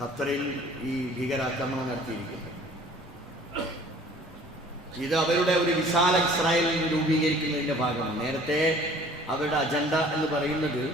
ഖത്തറിൽ ഈ ഭീകരാക്രമണം നടത്തിയിരിക്കുന്നത്. ഇത് അവരുടെ ഒരു വിശാല ഇസ്രായേൽ രൂപീകരിക്കുന്നതിൻ്റെ ഭാഗമാണ്. നേരത്തെ അവരുടെ അജണ്ട എന്ന് പറയുന്നത്,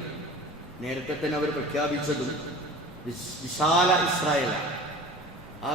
നേരത്തെ തന്നെ അവർ പ്രഖ്യാപിച്ചതും വിശാല ഇസ്രായേലാണ്. ആ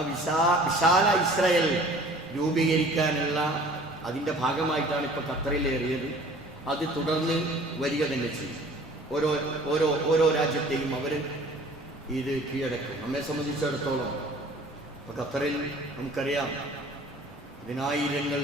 വിശാല ഇസ്രായേൽ രൂപീകരിക്കാനുള്ള അതിൻ്റെ ഭാഗമായിട്ടാണ് ഇപ്പോൾ ഖത്തറിലേറിയത്. അത് തുടർന്ന് വരിക തന്നെ ചെയ്യും. ഓരോ രാജ്യത്തെയും അവർ ഇത് കീഴടക്കും. നമ്മെ സംബന്ധിച്ചിടത്തോളം ഇപ്പോൾ ഖത്തറിൽ നമുക്കറിയാം, ദിനായിരങ്ങൾ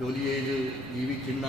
ജോലി ചെയ്ത് ജീവിക്കുന്ന,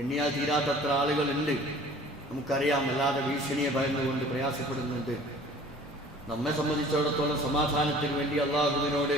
എണ്ണിയാൽ തീരാത്തത്ര ആളുകളുണ്ട്. നമുക്കറിയാം, അല്ലാതെ ഭീഷണിയെ ഭയന്നുകൊണ്ട് പ്രയാസപ്പെടുന്നുണ്ട്. നമ്മെ സംബന്ധിച്ചിടത്തോളം സമാധാനത്തിന് വേണ്ടി അള്ളാഹുവിനോട്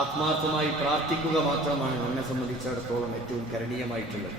ആത്മാർത്ഥമായി പ്രാർത്ഥിക്കുക മാത്രമാണ് നമ്മെ സംബന്ധിച്ചിടത്തോളം ഏറ്റവും കരണീയമായിട്ടുള്ളത്.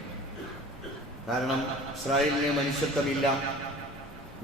കാരണം ഇസ്രായേലിന് മനുഷ്യത്വമില്ല,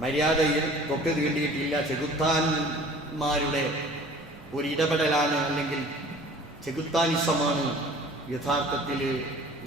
മര്യാദയിൽ തൊട്ട് തീണ്ടിയിട്ടില്ല. ചെകുത്താന്മാരുടെ ഒരു ഇടപെടലാണ്, അല്ലെങ്കിൽ ചെകുത്താനിസമാണ് യഥാർത്ഥത്തിൽ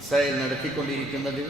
ഇസ്രായേൽ നടത്തിക്കൊണ്ടിരിക്കുന്നത്.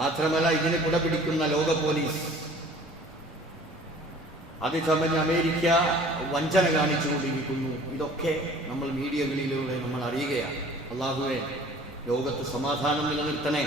മാത്രമല്ല, ഇതിന് കുടപിടിക്കുന്ന ലോക പോലീസ്, അത് ചമഞ്ഞ് അമേരിക്ക വഞ്ചന കാണിച്ചുകൊണ്ടിരിക്കുന്നു. ഇതൊക്കെ നമ്മൾ മീഡിയകളിലൂടെ നമ്മൾ അറിയുകയാണ്. അള്ളാഹുവേ, ലോകത്ത് സമാധാനം നിലനിർത്തണേ.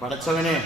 പടച്ചവനെ,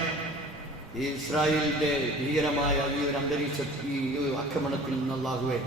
ഈ ഇസ്രായേലിൻ്റെ ഭീകരമായ ഈ ഒരു ഈ ആക്രമണത്തിൽ നിന്ന് അള്ളാഹുവേ,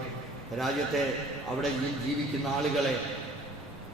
രാജ്യത്തെ അവിടെ ജീവിക്കുന്ന ആളുകളെ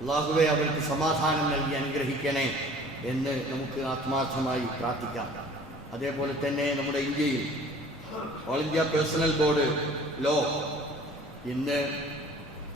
അള്ളാഹുവേ അവർക്ക് സമാധാനം നൽകി അനുഗ്രഹിക്കണേ എന്ന് നമുക്ക് ആത്മാർത്ഥമായി പ്രാർത്ഥിക്കാം. അതേപോലെ തന്നെ നമ്മുടെ ഇന്ത്യയിൽ all India personal board law ഇന്ന്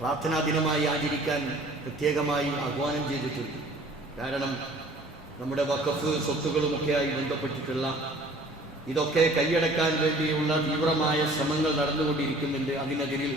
പ്രാർത്ഥനാ ദിനമായി ആചരിക്കാൻ പ്രത്യേകമായി ആഹ്വാനം ചെയ്തിട്ടുണ്ട്. കാരണം നമ്മുടെ വഖഫ് സ്വത്തുക്കളുമൊക്കെയായി ബന്ധപ്പെട്ടിട്ടുള്ള ഇതൊക്കെ കൈയടക്കാൻ വേണ്ടിയുള്ള തീവ്രമായ ശ്രമങ്ങൾ നടന്നുകൊണ്ടിരിക്കുന്നുണ്ട്. അതിനെതിരിൽ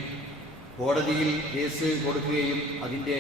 കോടതിയിൽ കേസ് കൊടുക്കുകയും അതിൻ്റെ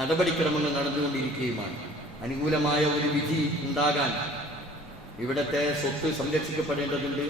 നടപടിക്രമങ്ങൾ നടന്നുകൊണ്ടിരിക്കുകയുമാണ്. അനുകൂലമായ ഒരു വിധി ഉണ്ടാകാൻ ഇവിടുത്തെ സ്വത്ത് സംരക്ഷിക്കപ്പെടേണ്ടതുണ്ട്.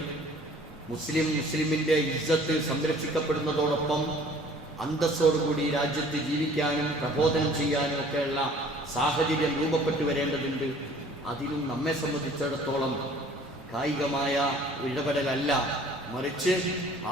മുസ്ലിമിൻ്റെ ഇസ്സത്ത് സംരക്ഷിക്കപ്പെടുന്നതോടൊപ്പം അന്തസ്സോടുകൂടി രാജ്യത്ത് ജീവിക്കാനും പ്രബോധനം ചെയ്യാനും ഒക്കെയുള്ള സാഹചര്യം രൂപപ്പെട്ടു വരേണ്ടതുണ്ട്. അതിലും നമ്മെ സംബന്ധിച്ചിടത്തോളം കായികമായ ഇടപെടലല്ല, മറിച്ച്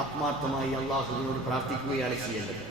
ആത്മാർത്ഥമായി അള്ളാഹുവിനോട് പ്രാർത്ഥിക്കുകയാണ് ചെയ്യേണ്ടത്.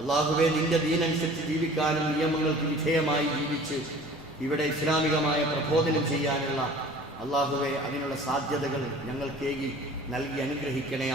അള്ളാഹുവേ, നിന്റെ ദീനനുസരിച്ച് ജീവിക്കാനും നിയമങ്ങൾക്ക് വിധേയമായി ജീവിച്ച് ഇവിടെ ഇസ്ലാമികമായ പ്രബോധനം ചെയ്യാനുള്ള അള്ളാഹുവേ അതിനുള്ള സാധ്യതകൾ ഞങ്ങൾക്കേകി നൽകി അനുഗ്രഹിക്കണേ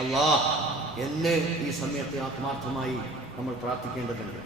എന്ന് ഈ സമയത്ത് ആത്മാർത്ഥമായി നമ്മൾ പ്രാർത്ഥിക്കേണ്ടതുണ്ട്.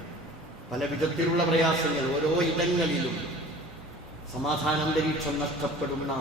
പല വിധത്തിലുള്ള പ്രയാസങ്ങൾ ഓരോ ഇടങ്ങളിലും, സമാധാനാന്തരീക്ഷം നഷ്ടപ്പെടുന്ന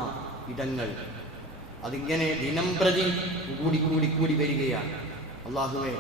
ഇടങ്ങൾ, അതിങ്ങനെ ദിനം പ്രതി കൂടി വരികയാണ്. അള്ളാഹുവേ,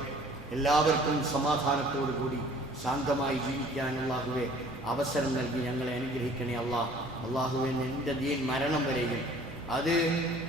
എല്ലാവർക്കും സമാധാനത്തോടു കൂടി ശാന്തമായി ജീവിക്കാൻ അള്ളാഹുവേ അവസരം നൽകി ഞങ്ങളെ അനുഗ്രഹിക്കണേ അള്ളാഹുവേ, നിന്റെ ദീൻ മരണം വരെയും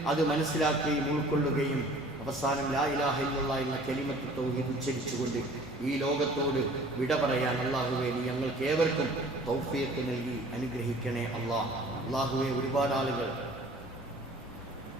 അത് മനസ്സിലാക്കുകയും ഉൾക്കൊള്ളുകയും അവസാനം ലാ ഇലാഹ ഇല്ലല്ലാഹ് എന്ന കലിമത്ത് തൗഹീദ് ഉച്ചരിച്ചുകൊണ്ട് ഈ ലോകത്തോട് വിട പറയാൻ അള്ളാഹുവേ നീ ഞങ്ങൾക്ക് ഏവർക്കും തൗഫീഖ് നൽകി അനുഗ്രഹിക്കണേ അള്ളാഹുവേ, ഒരുപാട് ആളുകൾ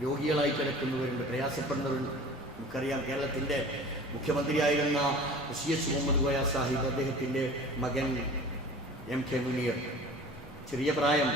രോഗികളായി കിടക്കുന്നവരുണ്ട്, പ്രയാസപ്പെടുന്നവരുണ്ട്. നമുക്കറിയാം, കേരളത്തിൻ്റെ മുഖ്യമന്ത്രിയായിരുന്ന CS മുഹമ്മദ് കോയ സാഹിബ്, അദ്ദേഹത്തിൻ്റെ മകൻ MK മുനീർ ചെറിയ പ്രായം,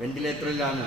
വെന്റിലേറ്ററിലാണ്,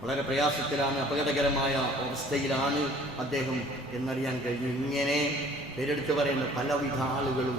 വളരെ പ്രയാസത്തിലാണ്, അപകടകരമായ അവസ്ഥയിലാണ് അദ്ദേഹം എന്നറിയാൻ കഴിഞ്ഞു. ഇങ്ങനെ പേരെടുത്ത് പറയുന്ന പലവിധ ആളുകളും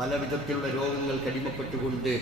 പല വിധത്തിലുള്ള രോഗങ്ങൾ കടിമപ്പെട്ടുകൊണ്ട്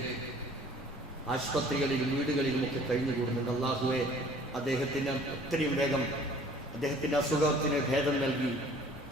ആശുപത്രികളിലും വീടുകളിലുമൊക്കെ കഴിഞ്ഞുകൂടുന്നുണ്ട്. അള്ളാഹുവെ, അദ്ദേഹത്തിന് എത്രയും വേഗം അദ്ദേഹത്തിൻ്റെ അസുഖത്തിന് ഭേദം നൽകി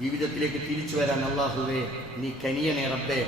ജീവിതത്തിലേക്ക് തിരിച്ചു വരാൻ അള്ളാഹുവേ നീ കനിയണേ റബ്ബേ.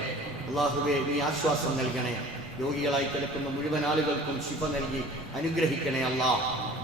അള്ളാഹുവേ, നീ ആശ്വാസം നൽകണേ. രോഗികളായി കിടക്കുന്ന മുഴുവൻ ആളുകൾക്കും ശിഫ നൽകി അനുഗ്രഹിക്കണേ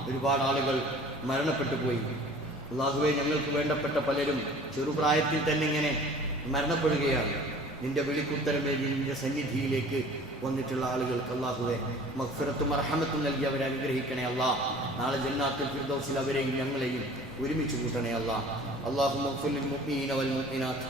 ഒരുപാട് ആളുകൾ മരണപ്പെട്ടു പോയി. അള്ളാഹുവേ, ഞങ്ങൾക്ക് വേണ്ടപ്പെട്ട പലരും ചെറുപ്രായത്തിൽ തന്നെ ഇങ്ങനെ മരണപ്പെടുകയാണ്. നിന്റെ വിളിക്കുത്തരമേലി നിന്റെ സന്നിധിയിലേക്ക് വന്നിട്ടുള്ള ആളുകൾക്ക് അള്ളാഹുവേ മഗ്ഫിറത്തും റഹ്മത്തും നൽകി അവരെ അനുഗ്രഹിക്കണേ നാളെ ജന്നാത്തുൽ ഫിർദൗസിൽ അവരെയും ഞങ്ങളെയും ഒരുമിച്ച് കൂട്ടണേ اللهم اغفر للمؤمنين والمؤمنات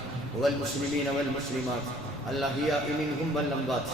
والمسلمين والمسلمات الأحياء منهم والأموات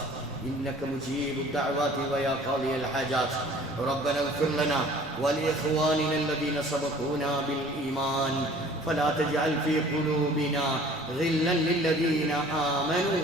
إنك مجيب الدعوات ويا قاضي الحاجات. ربنا اغفر لنا ولإخواننا الذين سبقونا بالإيمان فلا تجعل في قلوبنا غلا للذين آمنوا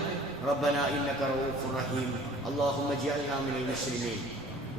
ربنا إنك رؤوف رحيم. اللهم اجعلنا من المسلمين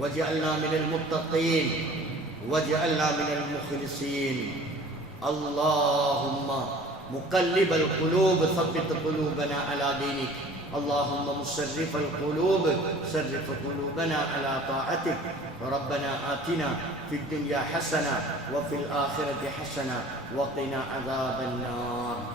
واجعلنا من المتقين واجعلنا من المخلصين. اللهم مقلب القلوب ثبت قلوبنا على دينك. اللهم مصرف القلوب صرف قلوبنا على طاعتك. ربنا آتنا في الدنيا حسنة وفي الآخرة حسنة وقنا عذاب النار.